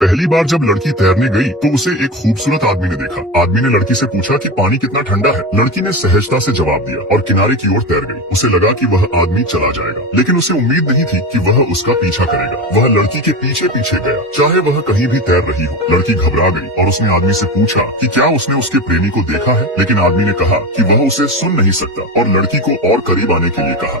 पहली बार जब लड़की तैरने गई तो उसे एक खूबसूरत आदमी ने देखा। आदमी ने लड़की से पूछा कि पानी कितना ठंडा है। लड़की ने सहजता से जवाब दिया और किनारे की ओर तैर गई। उसे लगा कि वह आदमी चला जाएगा, लेकिन उसे उम्मीद नहीं थी कि वह उसका पीछा करेगा। वह लड़की के पीछे पीछे गया, चाहे वह कहीं भी तैर रही हो। लड़की घबरा गई और उसने आदमी से पूछा कि क्या उसने उसके प्रेमी को देखा है, लेकिन आदमी ने कहा कि वह उसे सुन नहीं सकता और लड़की को और करीब आने के लिए कहा।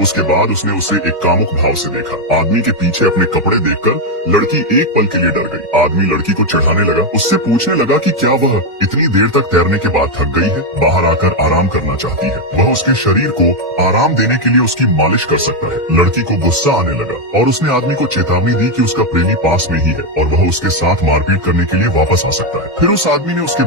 उसके बाद उसने उसे एक कामुक भाव से देखा। आदमी के पीछे अपने कपड़े देखकर लड़की एक पल के लिए डर गई। आदमी लड़की को चढ़ाने लगा, उससे पूछने लगा कि क्या वह इतनी देर तक तैरने के बाद थक गई है, बाहर आकर आराम करना चाहती है। वह उसके शरीर को आराम देने के लिए उसकी मालिश कर सकता है। लड़की को गुस्सा आने लगा और उसने आदमी को चेतावनी दी कि उसका प्रेमी पास में ही है और वह उसके साथ मारपीट करने के लिए वापस आ सकता है। फिर उस आदमी ने उसके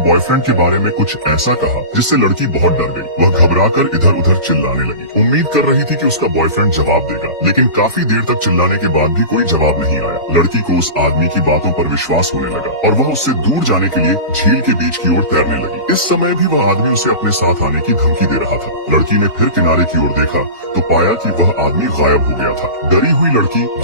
बॉयफ्रेंड के बारे में कुछ ऐसा कहा जिससे लड़की बहुत डर गई। वह घबराकर इधर उधर चिल्लाने लगी। उम्मीद कर रही थी कि उसका बॉयफ्रेंड जवाब देगा, लेकिन काफी देर तक चिल्लाने के बाद भी कोई जवाब नहीं आया। लड़की को उस आदमी की बातों पर विश्वास होने लगा और वह उससे दूर जाने के लिए झील के बीच की ओर तैरने लगी। इस समय भी वह आदमी उसे अपने साथ आने की धमकी दे रहा था। लड़की ने फिर किनारे की ओर देखा तो पाया कि वह आदमी गायब हो गया था। डरी हुई लड़की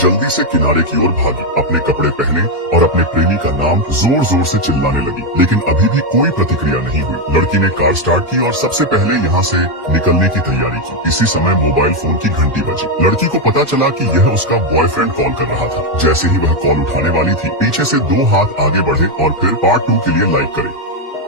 जल्दी से किनारे की ओर भागी, अपने कपड़े पहने और अपने प्रेमी का नाम जोर जोर से चिल्लाने लगी, लेकिन अभी भी कोई प्रतिक्रिया नहीं हुई। लड़की ने कार स्टार्ट की और सबसे पहले यहाँ से निकलने की तैयारी की। इसी समय मोबाइल फोन की घंटी बजी। लड़की को पता चला कि यह उसका बॉयफ्रेंड कॉल कर रहा था। जैसे ही वह कॉल उठाने वाली थी, पीछे से 2 हाथ आगे बढ़े और फिर पार्ट 2 के लिए लाइक करे।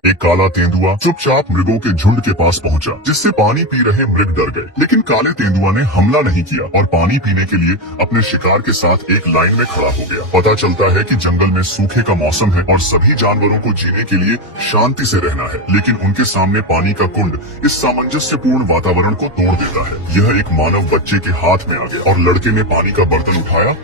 एक काला तेंदुआ चुपचाप मृगों के झुंड के पास पहुंचा, जिससे पानी पी रहे मृग डर गए। लेकिन काले तेंदुआ ने हमला नहीं किया और पानी पीने के लिए अपने शिकार के साथ एक लाइन में खड़ा हो गया। पता चलता है कि जंगल में सूखे का मौसम है और सभी जानवरों को जीने के लिए शांति से रहना है, लेकिन उनके सामने पानी का कुंड इस सामंजस्यपूर्ण वातावरण को तोड़ देता है। यह एक मानव बच्चे के हाथ में आ गया और लड़के ने पानी का बर्तन उठाया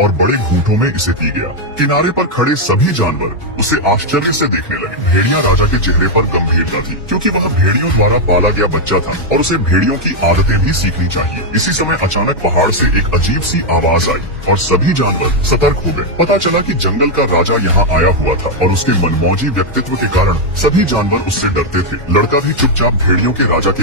और बड़े घूंटों में इसे पी गया। किनारे पर खड़े सभी जानवर उसे आश्चर्य से देखने लगे। भेड़िया राजा के चेहरे पर गंभीरता थी, क्योंकि वह भेड़ियों द्वारा पाला गया बच्चा था और उसे भेड़ियों की आदतें भी सीखनी चाहिए। इसी समय अचानक पहाड़ से एक अजीब सी आवाज आई और सभी जानवर सतर्क हो गए। पता चला कि जंगल का राजा यहाँ आया हुआ था और उसके मनमौजी व्यक्तित्व के कारण सभी जानवर उससे डरते थे। लड़का भी चुपचाप भेड़ियों के राजा के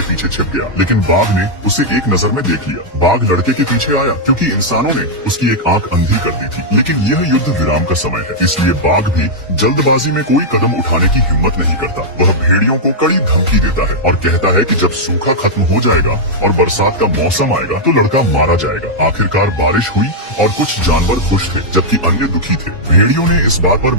पीछे छिप गया, लेकिन बाघ ने उसे एक नजर में देख लिया। बाघ लड़के के पीछे आया क्योंकि इंसानों ने उसकी एक आंख अंधी कर दी थी, लेकिन यह युद्ध विराम का समय है, इसलिए बाघ भी जल्दबाजी में कोई कदम उठाने की हिम्मत नहीं करता। वह भेड़ियों को कड़ी धमकी देता है और कहता है कि जब सूखा खत्म हो जाएगा और बरसात का मौसम आएगा तो लड़का मारा जाएगा। आखिरकार बारिश हुई और कुछ जानवर खुश थे जबकि अन्य दुखी थे। भेड़ियों ने इस बात पर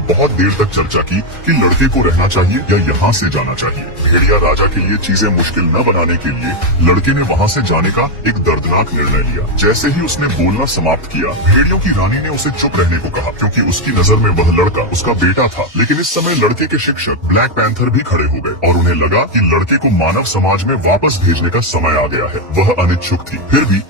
बहुत देर तक चर्चा की कि लड़के को रहना चाहिए या यहाँ से जाना चाहिए। भेड़िया राजा के लिए चीजें मुश्किल न बनाने के लिए लड़के ने वहाँ से जाने का एक दर्दनाक निर्णय लिया। जैसे ही उसने बोलना समाप्त किया, भेड़ियों की रानी ने उसे चुप रहने को कहा, क्योंकि उसकी नजर में वह लड़का उसका बेटा था। लेकिन इस समय लड़के के शिक्षक ब्लैक पैंथर भी खड़े हो गए और उन्हें लगा कि लड़के को मानव समाज में वापस भेजने का समय आ गया है। वह अनिच्छुक थी, फिर भी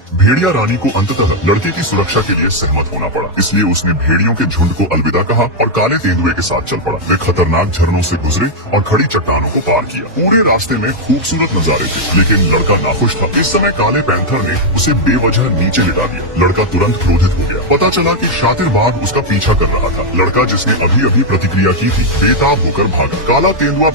भेड़िया रानी को अंततः लड़के की सुरक्षा के लिए सहमत होना पड़ा। इसलिए उसने भेड़ियों के झुंड को अलविदा कहा और काले तेंदुए के साथ चल पड़ा। वे खतरनाक झरनों से गुजरे और खड़ी चट्टानों को पार किया। पूरे रास्ते में खूबसूरत नजारे थे, लेकिन लड़का नाखुश था। इस समय काले पैंथर ने उसे बेवजह नीचे लिटा दिया। लड़का तुरंत क्रोधित हो गया। पता चला कि शातिर बाघ उसका पीछा कर रहा था। लड़का, जिसने अभी अभी प्रतिक्रिया की थी, बेताब होकर भागा। काला तेंदुआ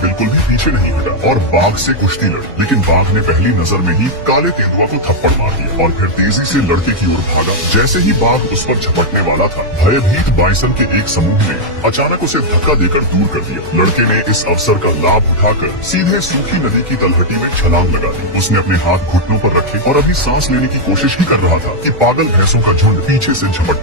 बिल्कुल भी पीछे नहीं हटा और बाघ से कुश्ती लड़ी, लेकिन बाघ ने पहली नजर में ही काले तेंदुआ को थप्पड़ मार दिया और फिर तेजी से लड़के की ओर भागा। जैसे ही बाघ उस पर झपटने वाला था, भयभीत बाइसन के एक समूह ने अचानक उसे धक्का देकर दूर कर दिया। लड़के ने इस अवसर का लाभ उठाकर सीधे सूखी नदी की तलहटी में छलांग लगा दी। उसने अपने हाथ घुटनों पर रखे और अभी सांस लेने की कोशिश ही कर रहा था कि पागल भैंसों का झुंड पीछे से झपट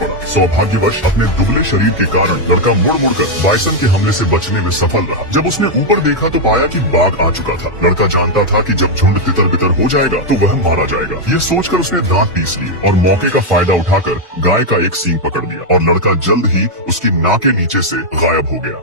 पड़ा। सौभाग्यवश अपने दुबले शरीर के कारण लड़का मुड़-मुड़कर बाइसन के हमले से बचने में सफल रहा। जब उसने ऊपर देखा तो पाया कि बाघ आ चुका था। लड़का जानता था कि जब झुंड तितर-बितर हो जाएगा तो वह मारा जाएगा। यह सोचकर उसने दांत पीस लिए और मौके का फायदा उठाकर गाय का एक सींग पकड़ लिया और लड़का जल्द ही उसकी नाक के नीचे से गायब हो गया।